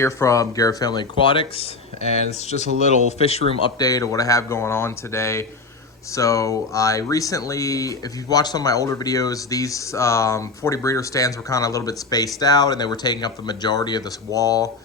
here from Garrett Family Aquatics, and it's just a little fish room update of what I have going on today. So I recently, if you've watched some of my older videos, these 40 breeder stands were kind of a little bit spaced out and they were taking up the majority of this wall.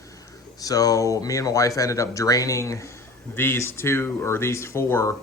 So me and my wife ended up draining these four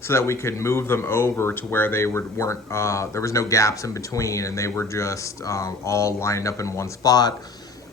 so that we could move them over to where they weren't there was no gaps in between, and they were just all lined up in one spot.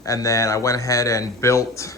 And then I went ahead and built,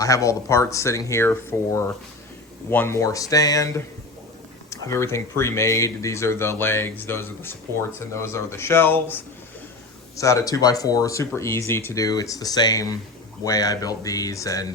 I have all the parts sitting here for one more stand. I have everything pre-made. These are the legs, those are the supports, and those are the shelves. It's out of 2x4, super easy to do. It's the same way I built these, and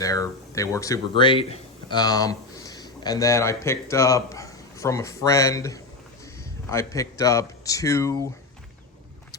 they work super great. And then I picked up from a friend, I picked up 2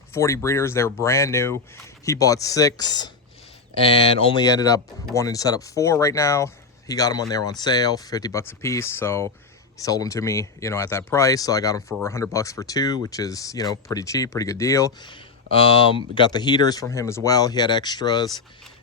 40 breeders. They were brand new. He bought 6 and only ended up wanting to set up 4 right now. He got them when they were on sale, 50 bucks a piece. So he sold them to me, at that price. So I got them for 100 bucks for 2, which is, pretty cheap, pretty good deal. Got the heaters from him as well. He had extras,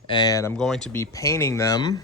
and I'm going to be painting them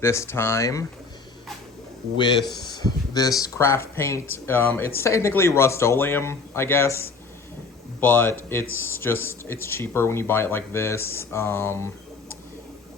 this time with this craft paint. It's technically Rust-Oleum, I guess, but it's cheaper when you buy it like this.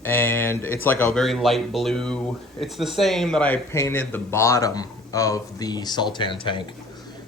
And it's like a very light blue. It's the same that I painted the bottom of the Sultan tank.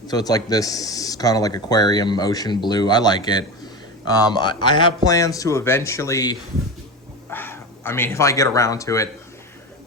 So it's like this kind of like aquarium ocean blue. I like it. I have plans to eventually, if I get around to it,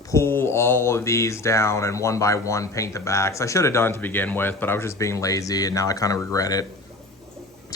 pull all of these down and one by one paint the backs. I should have done it to begin with, but I was just being lazy, and now I kind of regret it.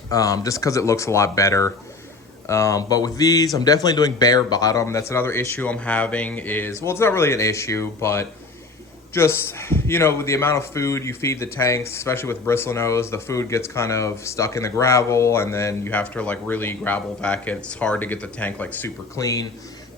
Just because it looks a lot better. But with these, I'm definitely doing bare bottom. That's another issue I'm having is, well, it's not really an issue, but just, with the amount of food you feed the tanks, especially with bristlenose, the food gets kind of stuck in the gravel, and then you have to really gravel vac it. It's hard to get the tank super clean.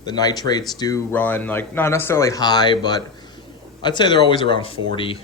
The nitrates do run not necessarily high, but I'd say they're always around 40,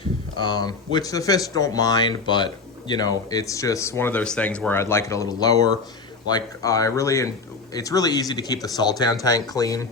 which the fish don't mind, but it's just one of those things where I'd like it a little lower. It's really easy to keep the Sultan tank clean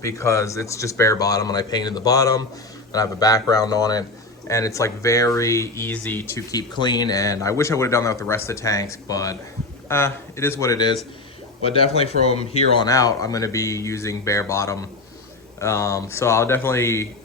because it's just bare bottom, and I painted the bottom and I have a background on it, and it's very easy to keep clean. And I wish I would have done that with the rest of the tanks, but it is what it is. But definitely from here on out, I'm going to be using bare bottom. So I'll definitely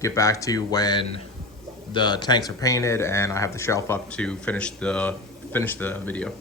get back to you when the tanks are painted and I have the shelf up to finish the video.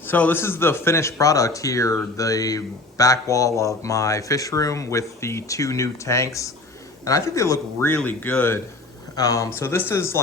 So this is the finished product here, the back wall of my fish room with the 2 new tanks, and I think they look really good. So this is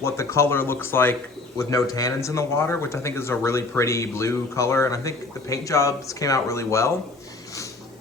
what the color looks like with no tannins in the water, which I think is a really pretty blue color, and I think the paint jobs came out really well.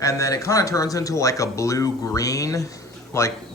And then it kind of turns into a blue-green,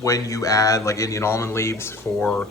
when you add Indian almond leaves for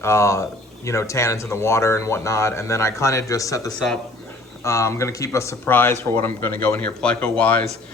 tannins in the water and whatnot. And then I kind of just set this up. I'm gonna keep a surprise for what I'm gonna go in here pleco-wise,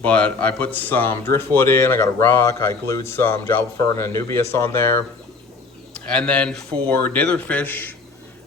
but I put some driftwood in, I got a rock, I glued some Java fern and Anubias on there. And then for ditherfish,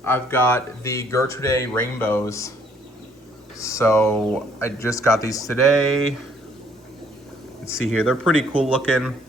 I've got the Gertrude rainbows. So I just got these today. Let's see here, they're pretty cool looking.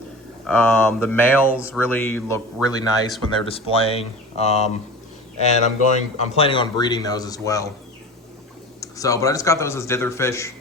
The males really look really nice when they're displaying. And I'm planning on breeding those as well. So, but I just got those as ditherfish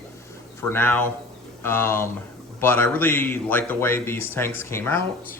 for now. But I really like the way these tanks came out,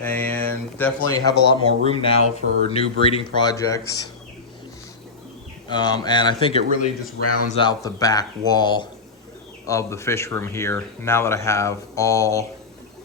and definitely have a lot more room now for new breeding projects. And I think it really just rounds out the back wall of the fish room here now that I have all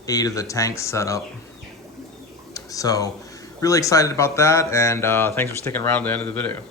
8 of the tanks set up. So really excited about that, and thanks for sticking around to the end of the video.